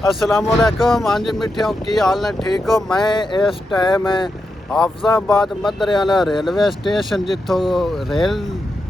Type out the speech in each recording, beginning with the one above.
अस्सलामुअलैकुम। हाँ जी मिठियों की हाल ने ठीक हो। मैं इस टाइम हाफजाबाद मदरे वाला रेलवे स्टेशन जितों रेल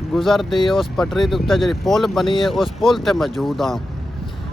गुजरती है उस पटरी के उत्ते जी पुल बनी है उस पुल ते मौजूद हाँ।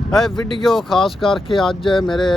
यह वीडियो खास करके अज मेरे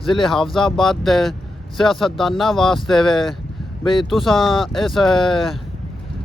ज़िले हाफजाबाद के सियासतदाना वास्ते वे भी तुसां इस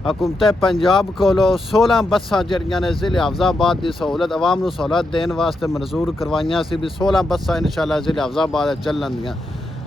हुकूमत पंजाब कोलों 16 बसां जड़ियां ने ज़िले हाफजाबाद की सहूलत आवाम को सहूलत देने वास्ते मंजूर करवाइयां सी भी 16 बसां इंशाअल्लाह ज़िले हाफजाबाद चलनियां,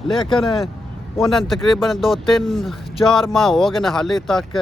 लेकिन उन्होंने तकरीबन 2-3-4 माह हो गए हाले तक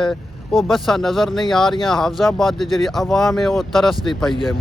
वो बसां नज़र नहीं आ रही। हाफजाबाद की जी आवाम है वो तरसती पई है,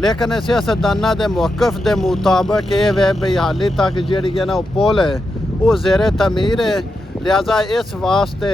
लेकिन सियासतदाना के मौकफ के मुताबिक ये वे भाई हाले तक जी है ना पुल है वो ज़ेरे तमीर है, लिहाजा इस वास्ते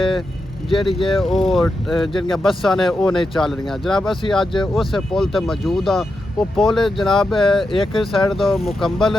जी है वो जड़ियाँ बसां ने वो नहीं चल रही। जनाब असी अज उस पुल ते मौजूद हाँ। वो पुल जनाब एक साइड तो मुकम्मल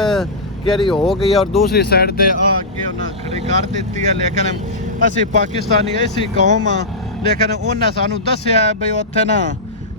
जी हो गई और दूसरी साइड ते आके उन्हें खड़ी कर दी है, लेकिन असी पाकिस्तानी ऐसी कौम हाँ, लेकिन उन्हें सानू दसिया है भाई उत्थे ना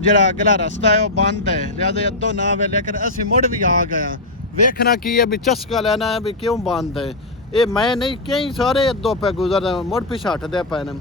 जरा अगला रस्ता है वो बंद है, लिहाजा अद्दों ना वे, लेकिन असी मुड़ भी आ गए वेखना की है भी चस्का लेना है भी क्यों बंद है। ये मैं नहीं कई सारे अद्दों पे गुजर मुड़ पिछे हटते पे ने,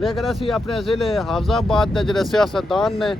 लेकिन असी अपने ज़िले हाफजाबाद के जो सियासतदान ने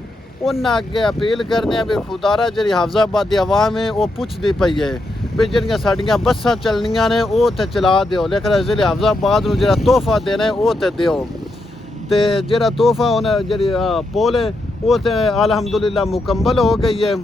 उन्हें अगे अपील करने भी खुदारा जी हाफजाबाद की आवाम है वो पुछती पई है भी जिहड़ियां साडियां बसां चलनियां ने वो तो चला दिओ, लेकिन ज़िले हाफजाबाद नूं जिहड़ा तोहफा देना है वो तो दिओ। तो जिहड़ा तोहफा उन्हें जी पुल है वो तो अलहमदुलिल्लाह मुकम्मल हो गई है।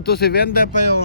तुसीं वेंदे पे हो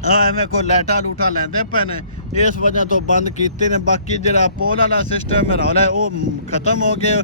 एवें कोई लाइटा लूटा लेंदे पे ने इस वजह तो बंद कीते ने। बाकी जो पुल वाला सिस्टम रौला है वो खत्म हो गया।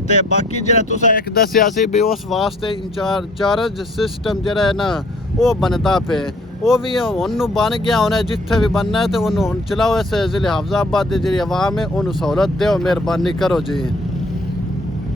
तो बाकी जो तुसा एक दसिया सी भी उस वास्ते इंचार्ज सिस्टम जरा है ना वो बनता पे वो भी हुण बन गया, उन्हें जिथे भी बनना है तो उन्होंने चलाओ। इस ज़िले हाफजाबाद की जी आवाम है उन्होंने सहूलत दो, मेहरबानी करो जी।